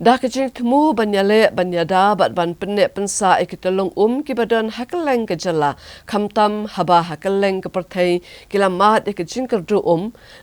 Dakajing temu banyale banyada bat ban penne pensa Tyllong ki badan hakaleng ke jala kamtam haba hakaleng ke pertai kila mat ekajing kerdu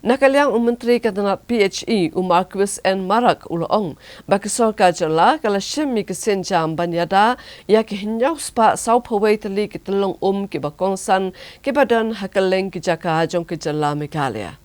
nakalyang menteri katanat Pynkhie Marcuise and Marak ulong baki Sorkar jala kala shim ke Sienjam banyada ya ke hinyau spa sau pawai tali Tyllong ki bakongsan ke badan hakaleng ke jaka jong ke jala Meghalaya.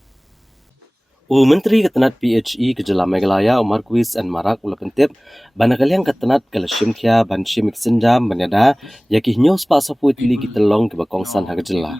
Menteri Ketenat Pynkhie ke Jala Meghalaya Marcuise and Marak ula pentip banakaliang ketenat kala shimkhia ban shimik Sienjam banyada yaki nyos pa sapui tili Tyllong ke bakongsan ha Jala.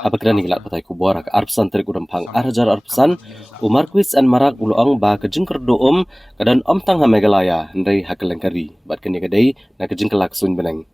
Apa kira nilat patai kubor ke arpsan terik udampang arjar arpsan Marcuise and Marak ulong ba ke jingker doom kadan tang ha Meghalaya hendai hakalengkari bat kini kadai na ke jingkelak sun benang.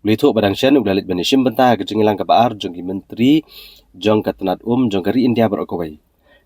Ulito badang shen ulalit banishim bentah ke jingilang ke baar jongki menteri jong ketenat jong kari India berokowai.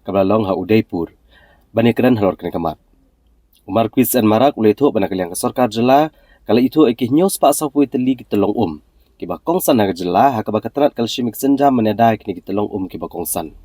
Kabalong ha Udaipur bani keren halor kena kamat. Marcuise and Marak ulito banakaliang ke Sorkar jela kala itu ekih nyos pa sapui teli Tyllong kiba kongsan ha jela ha kabakaterat kal shimik Sienjam meneda kini Tyllong kiba kongsan.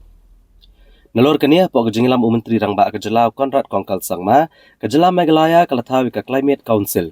Nalor kenia po kejengilam menteri rang ba ke jela Konrad kongkal sangma ke jela Meghalaya kala thawi ke Climate Council.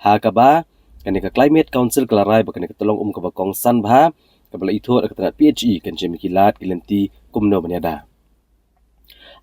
Ha kaba kani ke Climate Council kala rai ba kani Tyllong kiba kongsan ba kabala itu ke keterat Pynkhie kan jemikilat kilenti kumno meneda.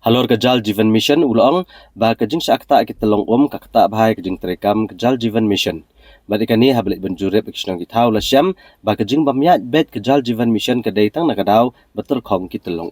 Halor ke Jal Jeevan Mission ulong ba ke jing syakta ke Tyllong kakta bahai ke jing terekam ke Jal Jeevan Mission. Badikani hablik benjurep ke shnong kitau la syam ba ke jing bamyat bet ke Jal Jeevan Mission ke daitang nakadau betul khong ke Tyllong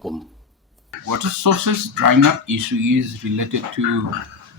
Water sources drying up issue is related to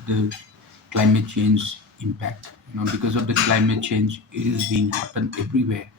the climate change impact. Because of the climate change, it is being happen everywhere.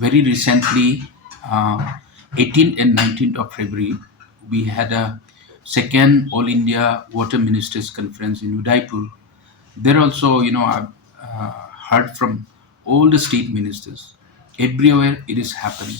Very recently, 18th and 19th of February, we had a second All India Water Ministers Conference in Udaipur. There also, I've heard from all the state ministers. Everywhere it is happening.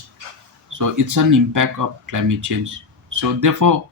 So it's an impact of climate change. So therefore,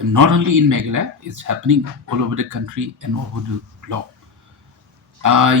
not only in Meghalaya, it's happening all over the country and all over the globe.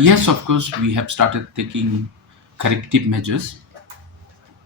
Yes, of course, we have started taking corrective measures.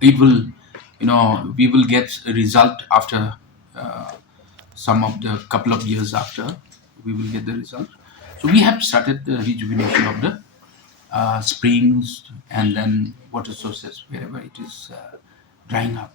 It will, we will get a result after some of the couple of years after we will get the result. So we have started the rejuvenation of the springs and then water sources wherever it is drying up.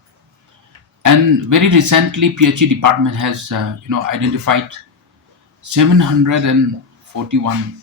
And very recently, Pynkhie department has identified 741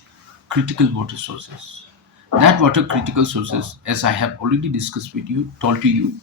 critical water sources. That water critical sources, as I have already discussed with you, told to you,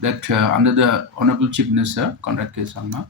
that under the Honorable Chief Minister, Konrad K. Sangma,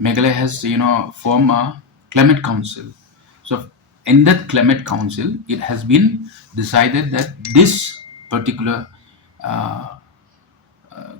Meghalaya has, formed a climate council. So in that climate council, it has been decided that this particular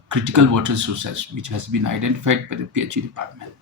critical water sources, which has been identified by the Pynkhie department,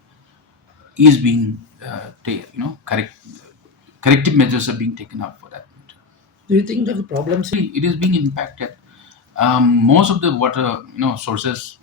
is being corrective measures are being taken up for that matter. Do you think that the problems It is being impacted. Most of the water sources,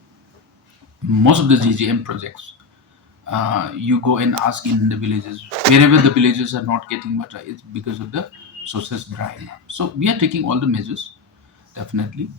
most of the GGM projects, you go and ask in the villages, wherever the villages are not getting water, it's because of the sources drying up. So we are taking all the measures, definitely.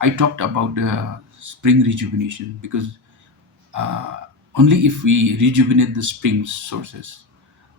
I talked about the spring rejuvenation because only if we rejuvenate the spring sources,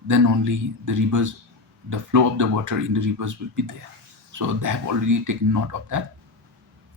then only the rivers, the flow of the water in the rivers will be there. So they have already taken note of that.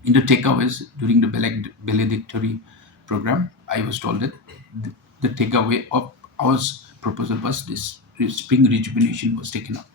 In the takeaways during the valedictory program, I was told that the takeaway of our proposal was this spring rejuvenation was taken up.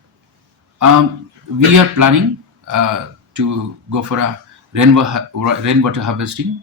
We are planning to go for a rainwater harvesting.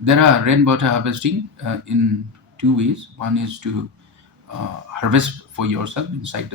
There are rainwater harvesting in two ways. One is to harvest for yourself inside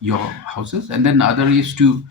your houses, and then other is to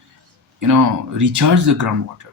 recharge the groundwater.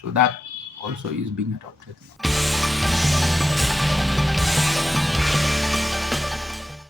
So that also is being adopted.